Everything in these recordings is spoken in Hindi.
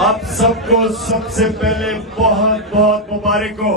आप सबको सबसे पहले बहुत बहुत मुबारक हो।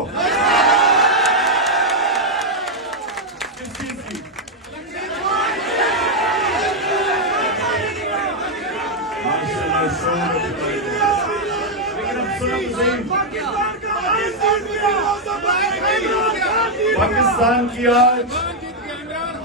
पाकिस्तान की आज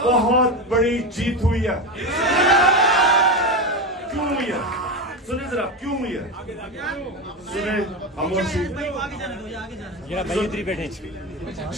बहुत बड़ी जीत हुई है। क्यों हुई है? सुने जरा, क्यों हुई है? सुने खामोशी।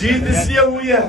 जीत इसलिए हुई है,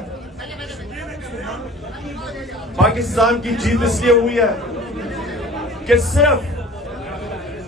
पाकिस्तान की जीत इसलिए हुई है कि सिर्फ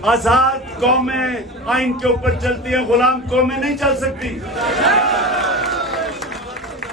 आजाद कौमें आइन के ऊपर चलती है, गुलाम कौमें नहीं चल सकती।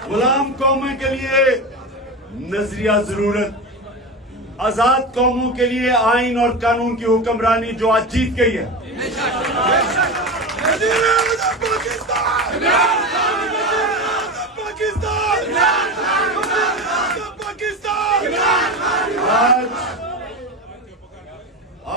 गुलाम कौमों के लिए नजरिया जरूरत, आजाद कौमों के लिए आइन और कानून की हुक्मरानी जो आज जीत गई है।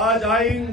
आज आइन,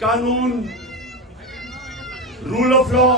कानून, रूल ऑफ लॉ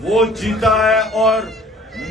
वो जीता है और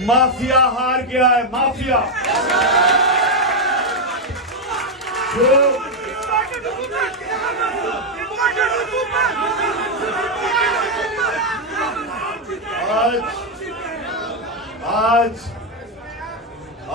माफिया हार गया है। माफिया जो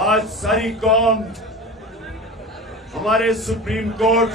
आज सारी कौम हमारे सुप्रीम कोर्ट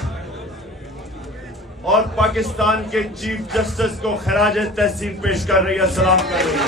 और पाकिस्तान के चीफ जस्टिस को खराज तहसीन पेश कर रही है, सलाम कर रही है।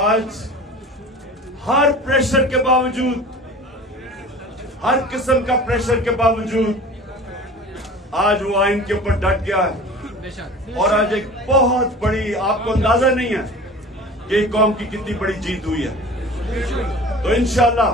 आज हर प्रेशर के बावजूद, हर किस्म का प्रेशर के बावजूद आज वो आइन के ऊपर डट गया है। और आज एक बहुत बड़ी, आपको अंदाजा नहीं है कि कौम की कितनी बड़ी जीत हुई है। तो इंशाल्लाह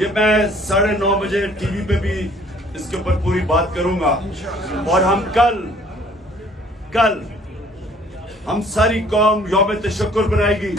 ये मैं 9:30 बजे टीवी पे भी इसके ऊपर पूरी बात करूंगा। और हम कल हम सारी कौम यौम तशक्कुर बनाएगी।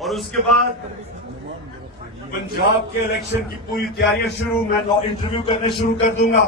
और उसके बाद पंजाब के इलेक्शन की पूरी तैयारियां शुरू, मैं इंटरव्यू करने शुरू कर दूंगा।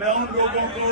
मैं उन लोगों को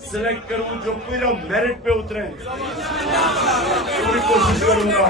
सिलेक्ट करूं जो पूरा मेरिट पे उतरे, पूरी कोशिश करूंगा।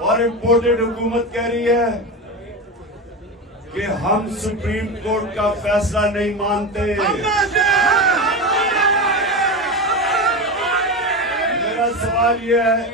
और इम्पोर्टेड हुकूमत कह रही है कि हम सुप्रीम कोर्ट का फैसला नहीं मानते। मेरा सवाल यह है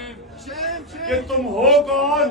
कि तुम हो कौन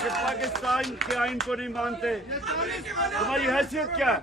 कि पाकिस्तान के आइन को नहीं मानते? तुम्हारी हैसियत क्या है?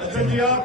अच्छा जी, आप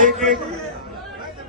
एक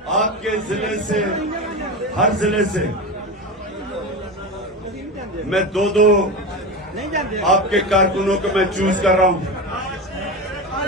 आपके जिले से, हर जिले से मैं दो आपके कारकुनों को मैं चूज कर रहा हूं।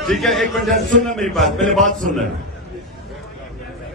ठीक है, एक मिनट सुनना मेरी बात, पहले बात सुनना।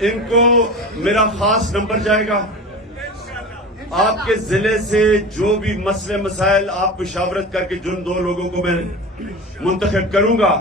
इनको मेरा खास नंबर जाएगा। आपके जिले से जो भी मसले मसाइल आप मुशावरत करके जिन 2 लोगों को मैं मुंतखब करूंगा,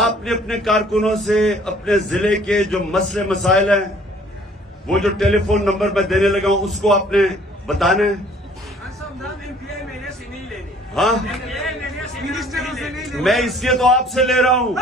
आपने अपने कारकुनों से अपने जिले के जो मसले मसाइल हैं, वो जो टेलीफोन नंबर मैं देने लगा हूं उसको आपने बताना है। हाँ, मैं इसलिए तो आपसे ले रहा हूं।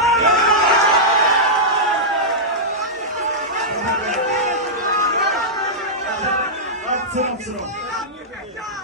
सुनो,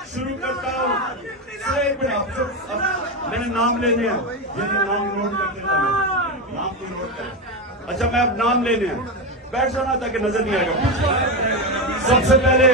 शुरू करता हूँ। मैंने नाम लेने हैं, नाम नोट करके नाम को नोट कर। अच्छा, मैं अब नाम लेने हैं, बैठ जाना ताकि नजर नहीं आएगा। सबसे पहले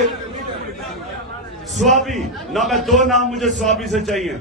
स्वाबी ना, मैं 2 नाम मुझे स्वाबी से चाहिए।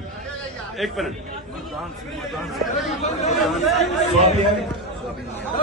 एक मिनट, स्वाबी है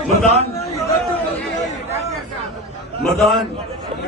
मदान।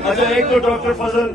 अच्छा, एक तो डॉक्टर फजल,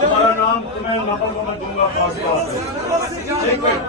तुम्हारा नाम तुम्हें नंबर को मैं दूंगा खास तौर पे। एक मिनट,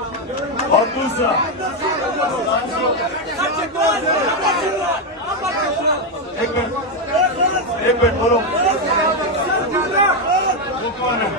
और दूसरा एक मिनट बोलो, वो कौन है?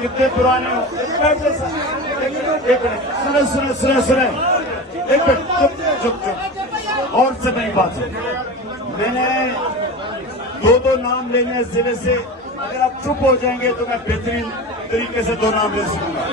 कितने पुराने हो? एक मिनट, सुने, एक मिनट, चुप। और से नहीं बात है, मैंने 2 नाम लेने हैं जिले से। अगर आप चुप हो जाएंगे तो मैं बेहतरीन तरीके से 2 नाम ले सकूंगा।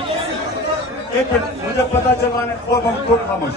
एक मिनट, मुझे पता चलवाने और हम खुद खामोश।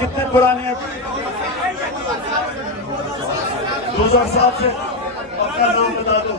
कितने पुराने हैं? 2007 से। अपना नाम बता दो।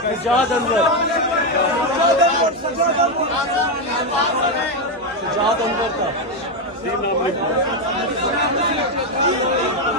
सजाद अंवर का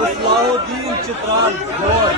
इस्लाउद्दीन चित्राल गौर।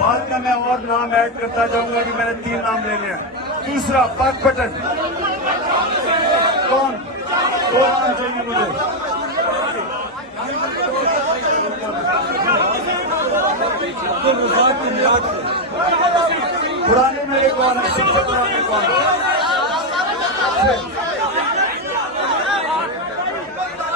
बाद में मैं और नाम ऐड करता जाऊंगा कि मैंने 3 नाम लेने हैं। दूसरा पाक पटन, कौन? 2 नाम चाहिए मुझे। पुराने में एक कौन है? सबसे पुराने कौन है?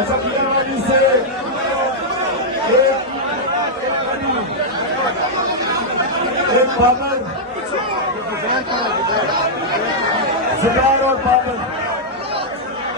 अच्छा, मियावाली से एक बाबर, जुबैर और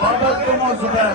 बाबर तुम और जुबैर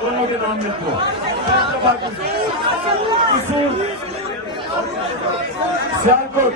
दोनों के नाम लिखो। सियालकोट,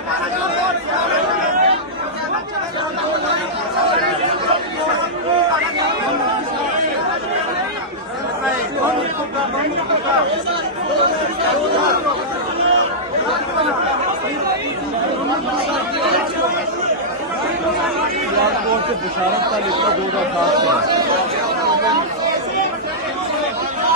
से बुशारत का लिखा 2007 में।